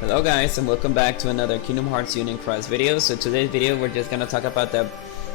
Hello guys, and welcome back to another Kingdom Hearts Union Cross video. So today's video we're just gonna talk about the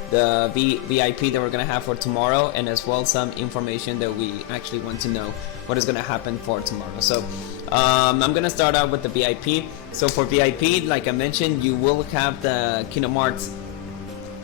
VIP that we're gonna have for tomorrow, and as well some information that we actually want to know what is gonna happen for tomorrow. So I'm gonna start out with the VIP. So for VIP, like I mentioned, you will have the Kingdom Hearts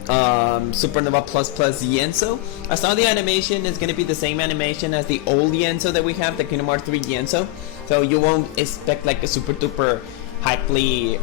Supernova Plus Ienzo. I saw the animation is gonna be the same animation as the old Ienzo that we have, the Kingdom Hearts 3 Ienzo. So you won't expect like a super duper hypely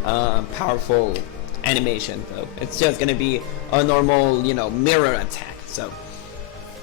powerful animation. So it's just gonna be a normal, mirror attack. So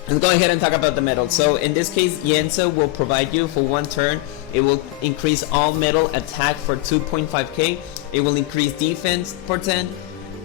let's go ahead and talk about the medals. So in this case, Ienzo will provide you for one turn. It will increase all metal attack for 2.5k. It will increase defense per 10,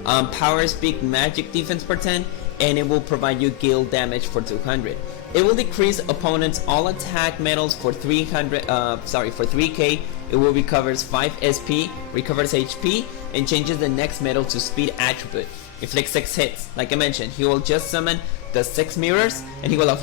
power speed magic defense per 10, and it will provide you guild damage for 200. It will decrease opponents' all attack medals for 3k. It will recovers 5 SP, recovers HP, and changes the next medal to speed attribute. Inflicts 6 hits. Like I mentioned, he will just summon the 6 mirrors, and he will have.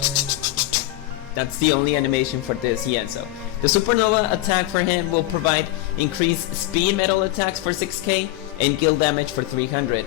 That's the only animation for this Ienzo. The Supernova attack for him will provide increased speed metal attacks for 6k and guild damage for 300.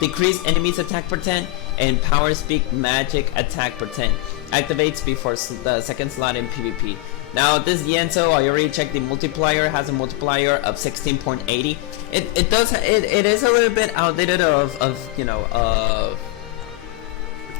Decrease enemies attack per 10 and power speed magic attack per 10. Activates before the second slot in PvP. Now this Ienzo, I already checked the multiplier, has a multiplier of 16.80. It is a little bit outdated of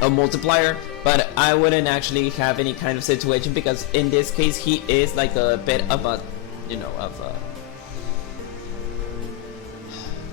a multiplier, but I wouldn't actually have any kind of situation, because in this case he is like a bit of a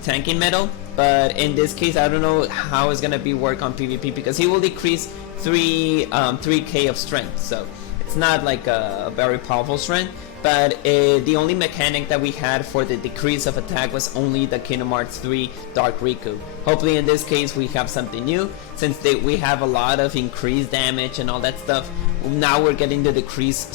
tanking metal. But in this case, I don't know how it's gonna be work on PvP, because he will decrease 3k of strength. So it's not like a very powerful strength. But the only mechanic that we had for the decrease of attack was only the Kingdom Hearts 3 Dark Riku. Hopefully in this case we have something new, since we have a lot of increased damage and all that stuff. Now we're getting the decreased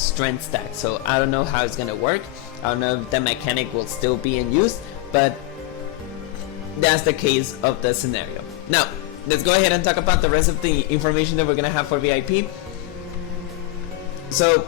strength stack. So I don't know how it's gonna work. I don't know if the mechanic will still be in use, but that's the case of the scenario. Now let's go ahead and talk about the rest of the information that we're gonna have for VIP. So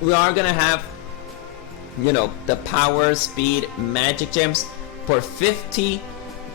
we are gonna have the power speed magic gems for 50.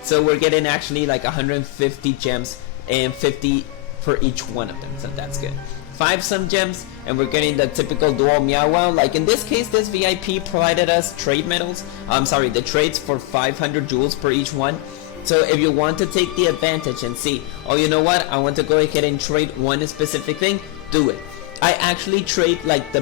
So we're getting actually like 150 gems and 50 for each one of them, so that's good. 5 some gems, and we're getting the typical dual Meow. Like in this case, this VIP provided us trade medals. The trades for 500 jewels per each one. So if you want to take the advantage and see, oh, you know what, I want to go ahead and trade one specific thing, do it. I actually trade like the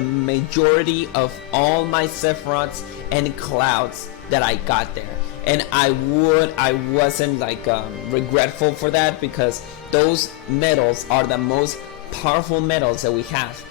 majority of all my Sephiroths and Clouds that I got there, and I wasn't like regretful for that, because those medals are the most powerful medals that we have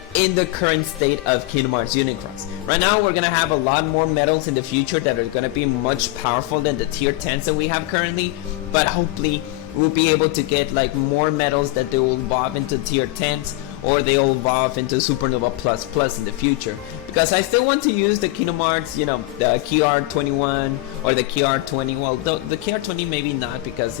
in the current state of Kingdom Hearts Union Cross. Right now we're gonna have a lot more medals in the future that are gonna be much powerful than the tier 10s that we have currently, but hopefully we'll be able to get like more medals that they will evolve into tier 10s, or they will evolve into Supernova Plus in the future. Because I still want to use the Kingdom Hearts, the KR21 or the KR20. Well, the KR20 maybe not, because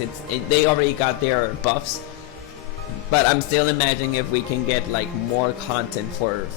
they already got their buffs. But I'm still imagining if we can get like more content for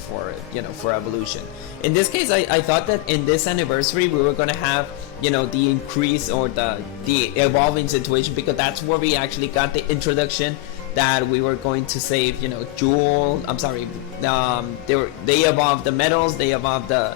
evolution. In this case, I thought that in this anniversary we were gonna have the increase or the evolving situation, because that's where we actually got the introduction that we were going to save Jewel. They evolved the medals, they evolved the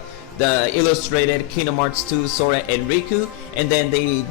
illustrated Kingdom Hearts 2 Sora and Riku, and then they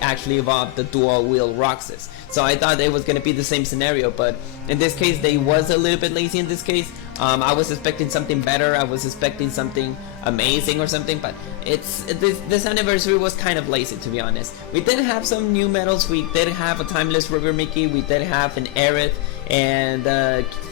actually evolved the dual wheel Roxas. So I thought it was going to be the same scenario, but in this case they was a little bit lazy in this case. I was expecting something better, I was expecting something amazing or something, but this anniversary was kind of lazy, to be honest. We did have some new medals. We did have a Timeless River Mickey, we did have an Aerith and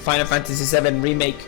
Final Fantasy VII Remake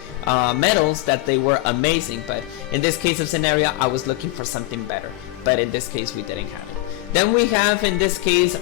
medals that they were amazing, but in this case of scenario I was looking for something better, but in this case we didn't have it. Then we have in this case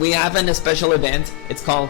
we have a special event. It's called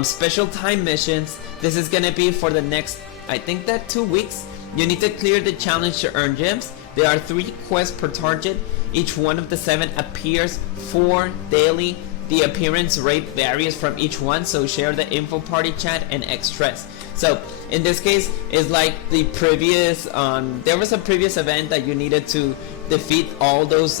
Special Time Missions. This is gonna be for the next, I think that 2 weeks. You need to clear the challenge to earn gems. There are 3 quests per target. Each one of the 7 appears 4 daily. The appearance rate varies from each one, so share the info party chat and express. So in this case, it's like the previous there was a previous event that you needed to defeat all those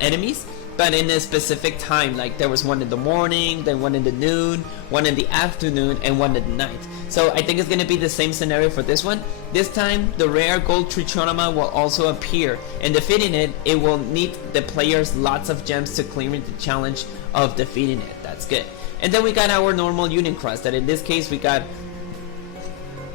enemies, but in a specific time. Like there was one in the morning, then one in the noon, one in the afternoon, and one at night. So I think it's going to be the same scenario for this one. This time the rare gold trichonoma will also appear, and defeating it, it will need the players lots of gems to clear the challenge of defeating it. That's good. And then we got our normal Unicrust, that in this case we got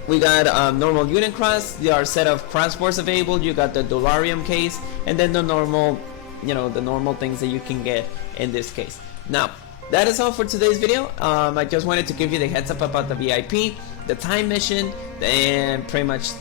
normal Unicrust. There are a set of crossbows available. You got the Dolarium case, and then the normal, the normal things that you can get in this case. Now, that is all for today's video. I just wanted to give you the heads up about the VIP, the time mission, and pretty much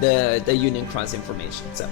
the Unicrust information. So,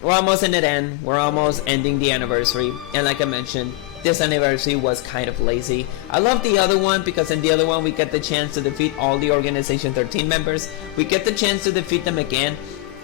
we're almost in the end. We're almost ending the anniversary, and like I mentioned, this anniversary was kind of lazy. I love the other one because in the other one we get the chance to defeat all the Organization 13 members. We get the chance to defeat them again,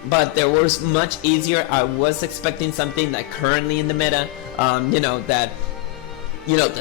but there was much easier. I was expecting something like currently in the meta, the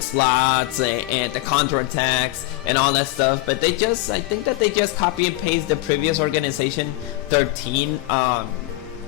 slots and the counterattacks and all that stuff, but I think that they just copy and paste the previous Organization 13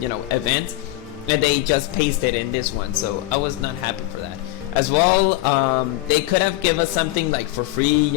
event, and they just pasted in this one, so I was not happy for that. As well, they could have given us something like for free,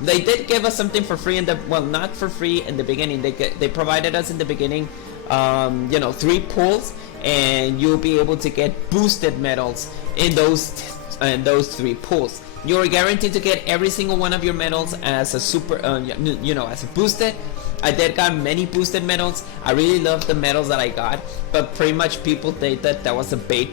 They did give us something for free not for free in the beginning. They provided us in the beginning, 3 pulls, and you'll be able to get boosted medals in those 3 pulls. You're guaranteed to get every single one of your medals as a super, as a boosted. I did got many boosted medals. I really love the medals that I got, but pretty much people think that that was a bait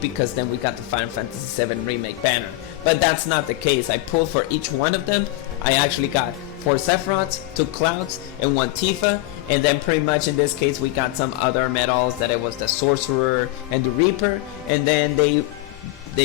because then we got the Final Fantasy VII Remake banner. But that's not the case. I pulled for each one of them. I actually got 4 Sephiroths, 2 Clouds, and 1 Tifa. And then pretty much in this case we got some other medals that it was the Sorcerer and the Reaper. And then they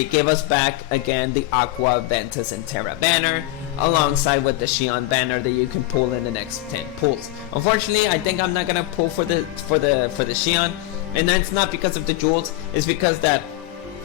gave us back again the Aqua, Ventus, and Terra banner, alongside with the Xion banner that you can pull in the next 10 pulls. Unfortunately, I think I'm not gonna pull for the Xion, and that's not because of the jewels. It's because that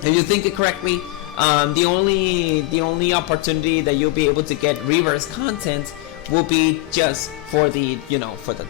if you think it correctly, the only opportunity that you'll be able to get reverse content will be just for the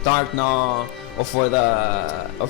Dark Gnaw or for the oh,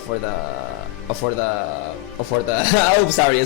sorry,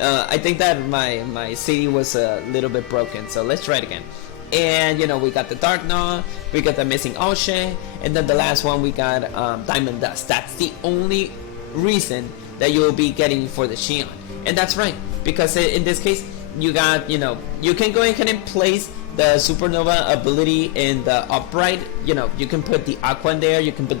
I think that my CD was a little bit broken, so let's try it again. And we got the Dark Gnaw, we got the Missing Oshe, and then the last one we got Diamond Dust. That's the only reason that you'll be getting for the Xion. And that's right, because in this case you got, you can go ahead and place the Supernova ability in the upright. You can put the Aqua in there, you can put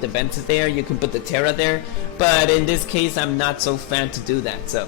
the Ventus there, you can put the Terra there, but in this case I'm not so fan to do that. So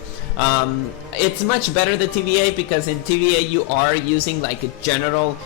it's much better the TVA, because in TVA you are using like a general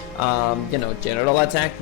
general attack.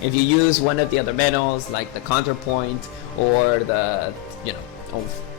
If you use one of the other medals like the Counterpoint or the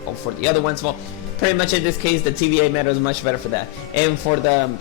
or for the other ones, well, pretty much in this case the TVA medal is much better for that. And for the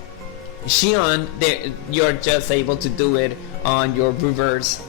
Xion, you're just able to do it on your reverse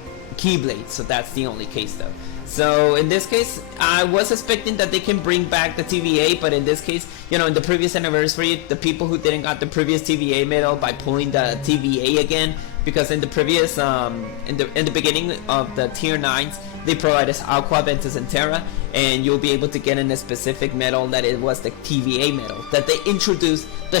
Keyblade, so that's the only case though. So in this case, I was expecting that they can bring back the TVA, but in this case, in the previous anniversary, the people who didn't got the previous TVA medal by pulling the TVA again, because in the previous in the beginning of the tier 9s, they provide us Aqua, Ventus, and Terra, and you'll be able to get in a specific medal that it was the TVA medal, that they introduced the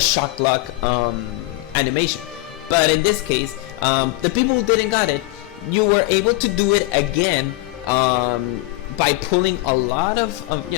Shock Lock animation. But in this case, the people who didn't got it, you were able to do it again by pulling a lot and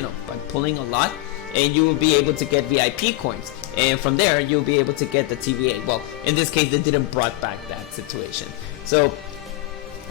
you will be able to get VIP coins, and from there you'll be able to get the TVA. Well, in this case they didn't brought back that situation, so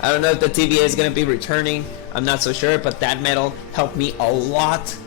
I don't know if the TVA is going to be returning. I'm not so sure, but that medal helped me a lot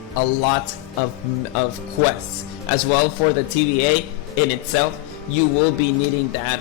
of quests. As well, for the TVA in itself, you will be needing that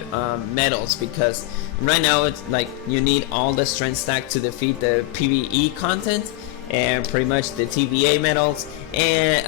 medals, because right now it's like you need all the strength stack to defeat the PvE content, and pretty much the TVA medals, and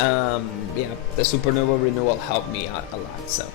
the Supernova renewal helped me out a lot. So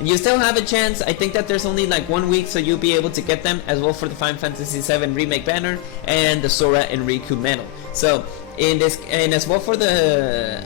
you still have a chance. I think that there's only like 1 week, so you'll be able to get them, as well for the Final Fantasy VII Remake banner and the Sora and Riku medal. So in this, and as well for the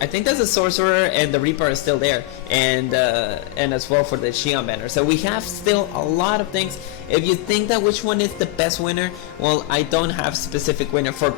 I think that the Sorcerer and the Reaper are still there, and as well for the Xion banner. So we have still a lot of things. If you think that which one is the best winner, well, I don't have specific winner for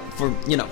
you know.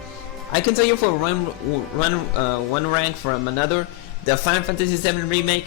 I can tell you for one rank from another. The Final Fantasy VII Remake,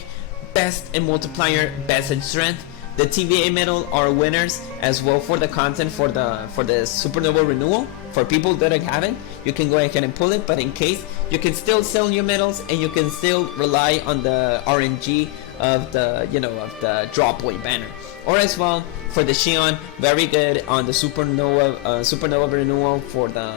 best in multiplier, best in strength. The TVA medal are winners as well for the content for the Supernova renewal. For people that have it, you can go ahead and pull it, but in case, you can still sell your medals and you can still rely on the RNG of the, you know, of the Drop Boy banner. Or as well for the Xion, very good on the Supernova renewal for the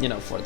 you know, for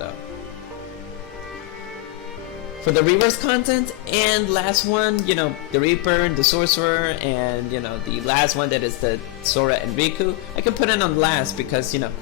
the reverse content. And last one, you know, the Reaper and the Sorcerer, and you know, the last one that is the Sora and Riku. I can put it on last because, you know,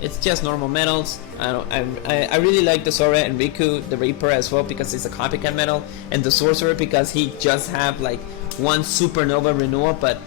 it's just normal medals. I really like the Sora and Riku, the Reaper as well because it's a copycat medal, and the Sorcerer because he just have like one Supernova renewal. But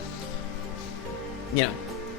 you know,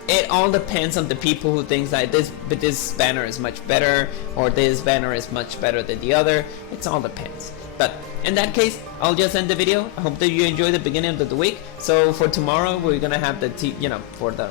it all depends on the people who thinks that this banner is much better or this banner is much better than the other. It's all depends. But in that case, I'll just end the video. I hope that you enjoyed the beginning of the week. So for tomorrow, we're gonna have you know, for the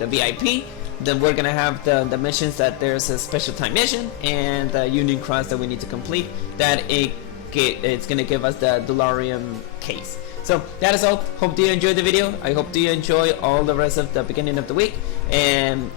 VIP. Then we're gonna have the missions that there's a special time mission and the Union Cross that we need to complete. That it's gonna give us the Delarium case. So that is all. Hope you enjoyed the video. I hope you enjoy all the rest of the beginning of the week. And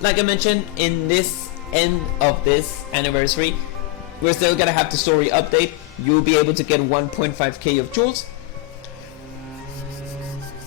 like I mentioned, in this end of this anniversary, we're still gonna have the story update. You'll be able to get 1.5k of jewels.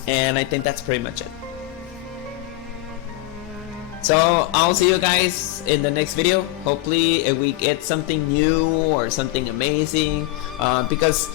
And I think that's pretty much it. So I'll see you guys in the next video. Hopefully we get something new or something amazing, because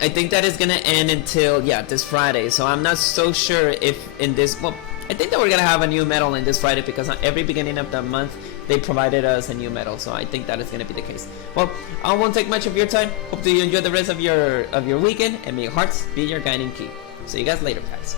I think that is gonna end until, yeah, this Friday. So I'm not so sure if in this, well, I think that we're gonna have a new medal in this Friday because every beginning of the month they provided us a new medal. So I think that is gonna be the case. Well, I won't take much of your time. Hope that you enjoy the rest of your weekend, and may your hearts be your guiding key. See you guys later, guys.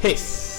Peace.